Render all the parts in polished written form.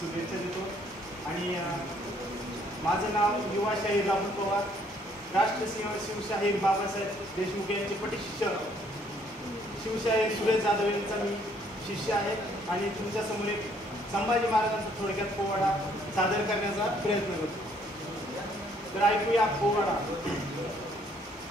शुभेच्छा देतो. आणि माझं नाव युवा शाहीर राहुल पवार, राष्ट्रसेवा शिवशाहीर बाबासाहेब देशमुख यांचे पटशिष्य शिवशाहीर सुरेश जाधव यांचा मी शिष्य आहे. आणि तुमच्यासमोर एक संभाजी महाराजांचा थोडक्यात पोवाडा सादर करण्याचा प्रयत्न करतो. तर ऐकूया पोवाडा.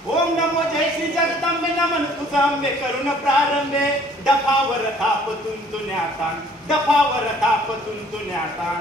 ओम नमो जय श्री जगदंबे नमन तुझा अंबे करून प्रारंभे दफावर थापतून तुन्यातान दफावर थापतून तुन्यातान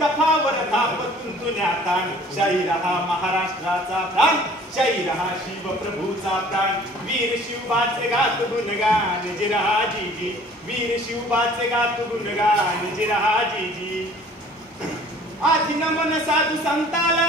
दफावर थापतून तुन्यातान शाहीर हा महाराष्ट्राचा प्राण शाहीर हा शिवप्रभूचा प्राण वीर शिवबाचे गात गुणगान जिराजीजी वीर शिवबाचे गात गुणगान जिराजीजी. आधी नमन साधू संताला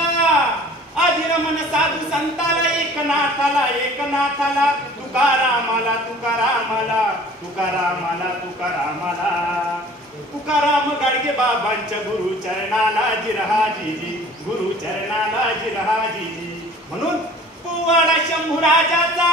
आधी नमन साधू संताला एकनाथाला तुकारामाला तुकारामाला तुकारामाला तुकारामाला तुकाराम गाडगे बाबांच्या गुरुचरणाला जिरहाजीजी गुरुचरणाला जिरहाजीजी. म्हणून पोवाडा शंभूराजाचा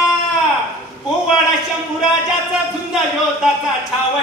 पोवाडा शंभूराजाचा झुंजा योद्धाचा छावा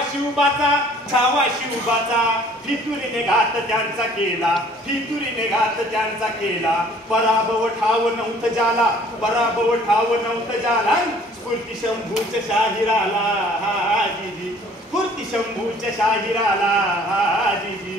शिवबाचा फितुरीने घात त्यांचा केला फितुरीने घात त्यांचा केला. पराभव ठाव नव्हतं ज्याला पराभव ठाव नव्हतं ज्याला स्फूर्ती शंभूच्या शाहिराला हा जीजी स्फूर्ती शंभूच्या शाहिराला हा जीजी.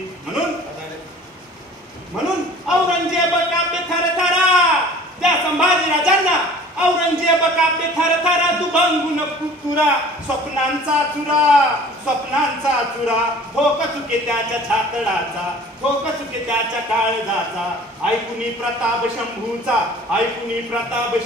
म्हणून औरंगजेब काव्य थरथरा त्या संभाजीराजांना औरंगजेब काव्य थरथरा दुभंगून पुतुरा स्वप्नांचा चुरा ठोक चुके त्याच्या छातडाचा ठोक चुके त्याच्या काळजाचा ऐकुनी प्रताप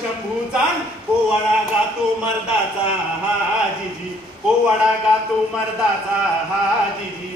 शंभूचा पोवाडा गातो मर्दाचा हा जीजी पोवाडा गातो मर्दाचा हा जीजी.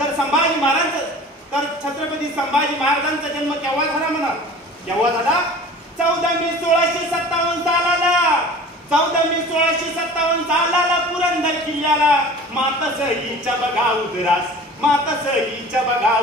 तर संभाजी महाराज तर छत्रपती संभाजी महाराजांचा जन्म केव्हा झाला म्हणा केव्हा झाला 14 मे 1657 सालाला 14 मे 1657 सालाला पुरंदर किल्ल्याला मातसहीच्या बघा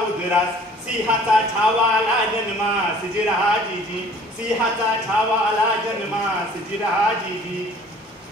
उदरास सिंहाचा छावाला जन्मास जिराजीजी सिंहाचा छावाला जन्मास जिराजीजी.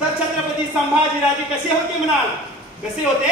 तर छत्रपती संभाजीराजे कसे होते म्हणाल कसे होते.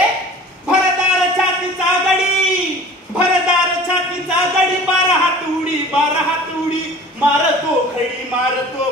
भरदार छातीचा गडी 12 हात उडी मारतो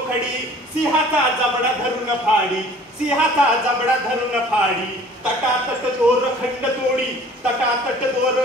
खडी सिंहाचा जबडा धरून फाडी तटातट दोर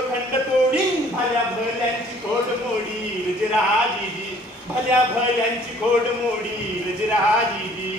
खंड तोडी भल्या भल्यांची खोड मोडी रजराजीजी भल्या भल्यांची खोड मोडी रजराजीजी.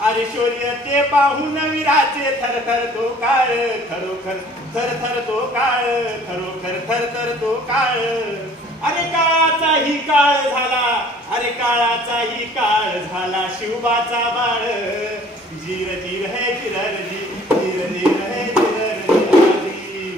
अरे शौर्य ते पाहून वीराचे थरथर तो काळ खरोखर थरथर तो काळ खरोखर थरथर तो काळ. अरे काळाचाही काळ झाला शिवबाचा बाळ जीर जीर है जिररजी जीर जीर है जिररजी.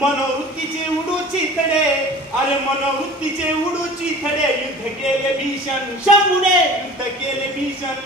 मनोवृत्तीचे उडू चिथडे अरे मनोवृत्तीचे उडू चिथडे युद्ध केले भीषण शंभूने युद्ध केले भीषण.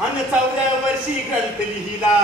अन 14व्या वर्षी ग्रंथ लिहिला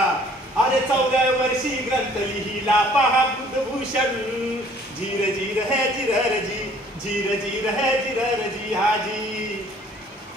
अरे 14व्या वर्षी ग्रंथ लिहिला पहा बुद्धभूषण जीर जीर है जिररजी जीर जीर है जिररजी हाजी.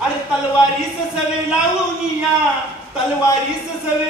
अरे तलवारीस सवे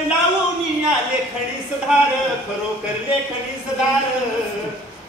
लावूनिया लेखणी सधार खरोखर लेखणी सधार.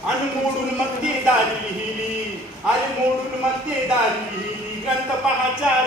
अन मोडून मक्तेदारी लिहिली अरे मोडून मक्तेदारी लिहिली ग्रंथ पहाचार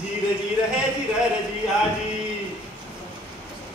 जीर जीर है जिररजी हाजी.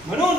म्हणून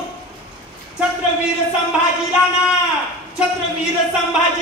छत्रवीर संभाजी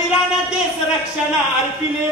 राणा देश रक्षणा अर्पिले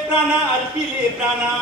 प्राणा.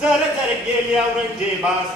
जर केले औरंगजेबास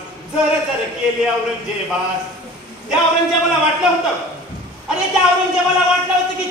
त्या औरंगजेबाला वाटलं होतं अरे त्या औरंगजेबाला वाटलं होतं की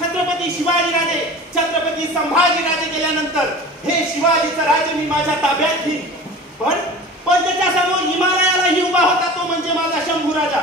छत्रपती शिवाजीराजे छत्रपती संभाजीराजे गेल्यानंतर हे शिवाजीचं राज्य मी माझ्या ताब्यात घेईन. पण त्याच्यासमोर हिमालयालाही उभा होता तो म्हणजे माझा शंभूराजा.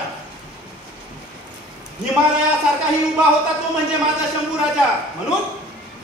हिमालयासारखाही उभा होता तो म्हणजे माझा शंभूराजा. म्हणून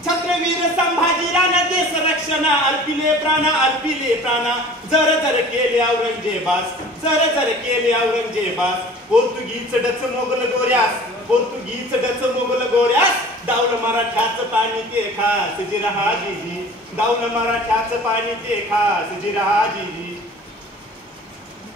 छत्रवीर संभाजी राणा देश रक्षणा अर्पिले प्राणा. जर केले औरंगजेबास पोर्तुगीज डच मोगल गोऱ्यास दावलं मराठ्याचं पाणी ते खास जिरहाजीजी दावलं मराठ्याचं पाणी ते खास जिरहाजीजी.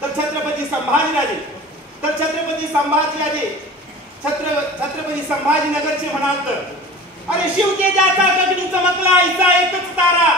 तर छत्रपती संभाजीराजे तर छत्रपती संभाजीनगरचे म्हणाल तर अरे शिवतेजाचा गगनी चमकला आईचा एकच तारा,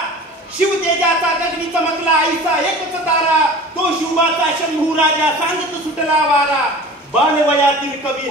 शिवतेजाचा गगनी चमकला आईचा एकच तारा, तो शिवबाचा शंभू राजा सांगत सुटला वारा. बालवयातील कवी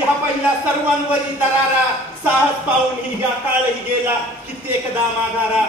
हा पहिला सर्वांवरील दरारा, साहस पाहून ही या काळही गेला कित्येकदा माघारा.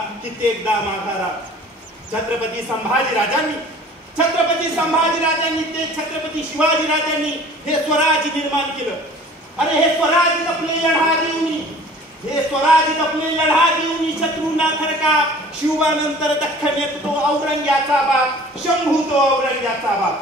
छत्रपती संभाजीराजांनी ते छत्रपती शिवाजीराजांनी हे स्वराज्य निर्माण केलं. अरे हे स्वराज्य जपले लढा देऊनी शत्रूंना थरका. शिवानंतर दख्खनेत तो औरंग्याचा बाप, शंभू तो औरंग्याचा बाप.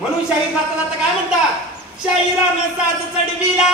म्हणून शाहीर जाता काय म्हणतात, शाहिरानं साज चढविला,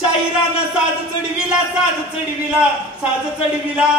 शाहिरानं साज चढविला,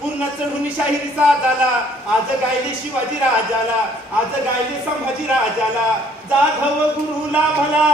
पूर्ण चढून शाहीर साजाला. आज गायले शिवाजी राजाला, आज गायले संभाजी राजाला, जाधव गुरुला भला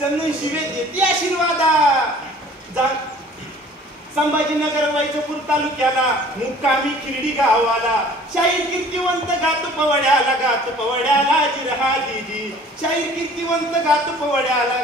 चन्न शिवे देते आशीर्वादा. संभाजीनगर वैजपूर तालुक्याला मुक्कामी खिरडी गावाला, शाहीर कीर्तिवंत गातो पवड्याला जिरहा दीदी, शाहीर कीर्तिवंत गातो पवड्याला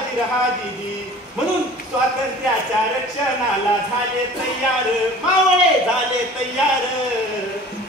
जिरहा दीदी. म्हणून स्वातंत्र्याच्या रक्षणाला झाले तयार, मावळे झाले तयार.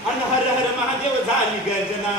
अन हर हर महादेव झाली गर्जना,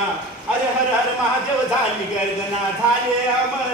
अरे हर हर महादेव झाली गर्जना. झाले अमर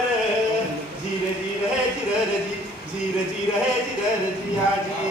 जीर जीर है जिरर जी, जीर जीर है जिरर जियाजी.